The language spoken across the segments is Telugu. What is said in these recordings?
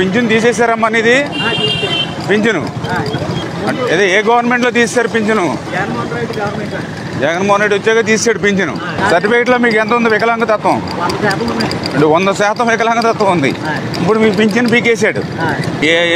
పింఛను తీసేశారమ్మా ఇది పింఛను అదే ఏ గవర్నమెంట్ లో తీస్తారు పింఛను? జగన్మోహన్ రెడ్డి వచ్చాక తీసాడు పింఛను. సర్టిఫికేట్ లో మీకు ఎంత ఉంది వికలాంగతత్వం? 100% వికలాంగతత్వం ఉంది. ఇప్పుడు మీకు పింఛను పీకేశాడు.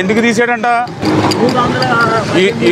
ఎందుకు తీసాడంట?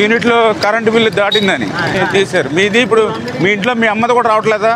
యూనిట్ లో కరెంటు బిల్లు దాటిందని తీశారు. మీది ఇప్పుడు మీ ఇంట్లో మీ అమ్మది కూడా రావట్లేదా?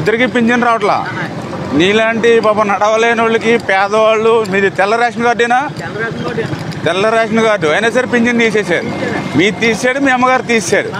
ఇద్దరికి పింఛను రావట్లా. నీలాంటి పాప నడవలేని వాళ్ళకి పేదవాళ్ళు. మీది తెల్ల రేషన్ కార్డేనా? తెల్ల రేషన్ కార్డు అయినా సరే పింఛను తీసేశారు. మీరు తీసాడు, మీ అమ్మగారు తీసారు.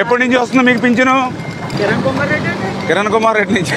ఎప్పటి నుంచి వస్తుంది మీకు పింఛను? కిరణ్ కుమార్ రెడ్డి నుంచి.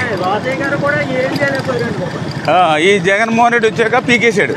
ఈ జగన్మోహన్ రెడ్డి వచ్చాక పీకేశాడు.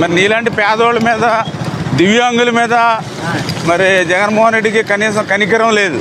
మరి నీలాంటి పేదవాళ్ళ మీద, దివ్యాంగుల మీద మరి జగన్మోహన్ రెడ్డికి కనీసం కనికరం లేదు.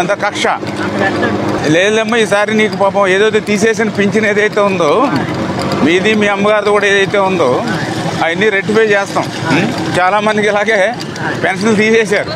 అంత కక్ష లేదమ్మా. ఈసారి నీకు పాపం ఏదైతే తీసేసిన పింఛన్ ఏదైతే ఉందో మీది, మీ అమ్మగారిది కూడా ఏదైతే ఉందో అవన్నీ రెక్టిఫై చేస్తాం. చాలా మందికి ఇలాగే పెన్షన్లు తీసేశారు.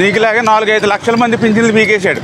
నీకు ఇలాగే 4-5 లక్షల మంది పింఛన్లు పీకేశాడు.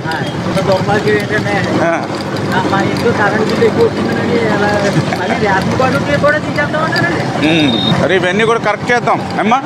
మరి ఇవన్నీ కూడా కరెక్ట్ చేద్దాం అమ్మా,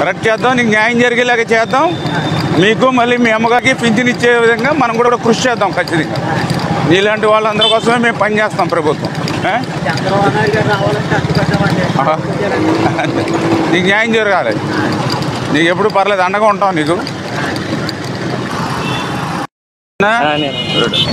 కరెక్ట్ చేద్దాం. నీకు న్యాయం జరిగేలాగా చేద్దాం. మీకు మళ్ళీ మీ అమ్మగారికి పింఛన్ ఇచ్చే విధంగా మనం కూడా కృషి చేద్దాం ఖచ్చితంగా. నీలాంటి వాళ్ళందరి కోసమే మేము పనిచేస్తాం ప్రభుత్వం. నీకు న్యాయం జరగాలి. నీకు ఎప్పుడు పర్లేదు, అండగా ఉంటాం నీకు.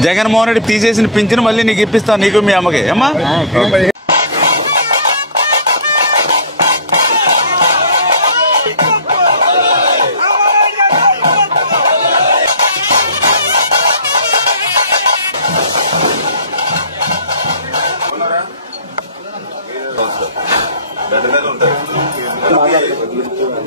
జగన్మోహన్ రెడ్డి తీసేసిన పింఛను మళ్ళీ నీకు ఇప్పిస్తాను, నీకు మీ అమ్మకి. అమ్మా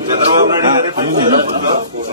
చంద్రబాబు నాయుడు గారి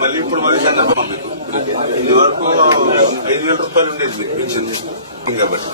మళ్ళీ ఇప్పుడు మళ్ళీ చంద్రబాబు ఇది వరకు 5,000 రూపాయలు ఉండేది పెన్షన్. కాబట్టి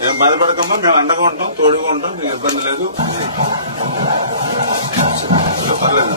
మేము బాధపడకమ్మా, మేము అండగా ఉంటాం, తోడుగా ఉంటాం, మీకు ఇబ్బంది లేదు. పర్లేదు.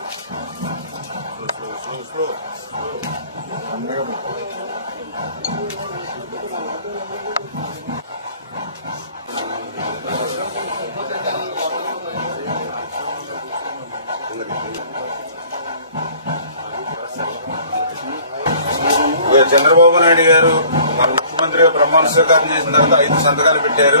చంద్రబాబు నాయుడు గారు మన ముఖ్యమంత్రిగా ప్రమాణ స్వీకారం చేసిన తర్వాత 5 సంతకాలు పెట్టారు.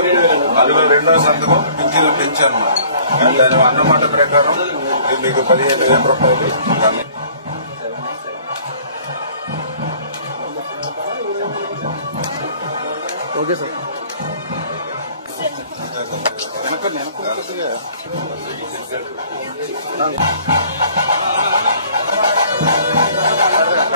అందులో 2వ సంతకం పింఛను పెంచాను. దాని అన్నమాట ప్రకారం మీకు 15,000 రూపాయలు. Okay sir.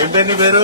ఏంటండి పేరు?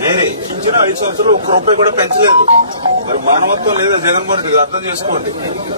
వేరే పింఛను 5 సంవత్సరాలు 1 రూపాయి కూడా పెంచలేదు. మరి మానవత్వం లేదా జగన్మోహన్ రెడ్డి? అర్థం చేసుకోండి.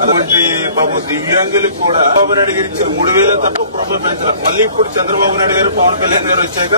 అటువంటి పాపం దివ్యాంగులకు కూడా చంద్రబాబు నాయుడు గారు ఇచ్చిన 3,000 తప్ప 1 రూపాయి పెంచారు. మళ్ళీ ఇప్పుడు చంద్రబాబు నాయుడు గారు, పవన్ కళ్యాణ్ గారు వచ్చాక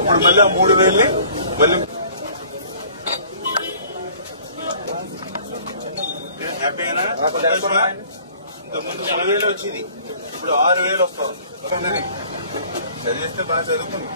ఇప్పుడు మళ్ళీ ఆ 3,000ని మళ్ళీ హ్యాపీనా? ఇంతకుముందు 10,000 వచ్చింది, ఇప్పుడు 6,000 వస్తాం. చదివిస్తే బాగా చదువుకుంది.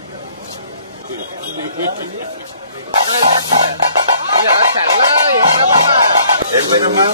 ఏం పేరమ్మా?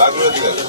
భాగవతి గారు.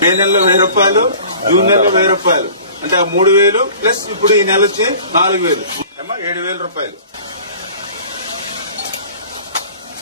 మే నెలలో 1,000 రూపాయలు, జూన్ నెలలో 1,000 రూపాయలు, అంటే ఆ 3,000 ప్లస్ ఇప్పుడు ఈ నెల వచ్చి 4,000 అమ్మా, 7,000 రూపాయలు.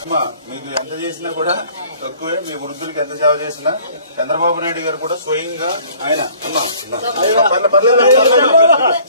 అమ్మా మీకు ఎంత చేసినా కూడా తక్కువే. మీ వృద్ధులకి ఎంత సేవ చేసినా చంద్రబాబు నాయుడు గారు కూడా స్వయంగా ఆయన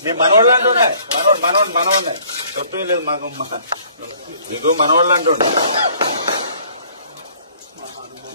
మీ మనవాళ్ళు అంటున్నాయి. మనవాళ్ళే తప్పే లేదు మాకు. మీకు మనవాళ్ళు అంటుండే.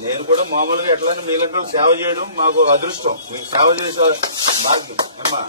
నేను కూడా మామూలుగా ఎట్లా మీలంటే సేవ చేయడం మాకు అదృష్టం. మీకు సేవ చేసే భాగ్యం అమ్మా.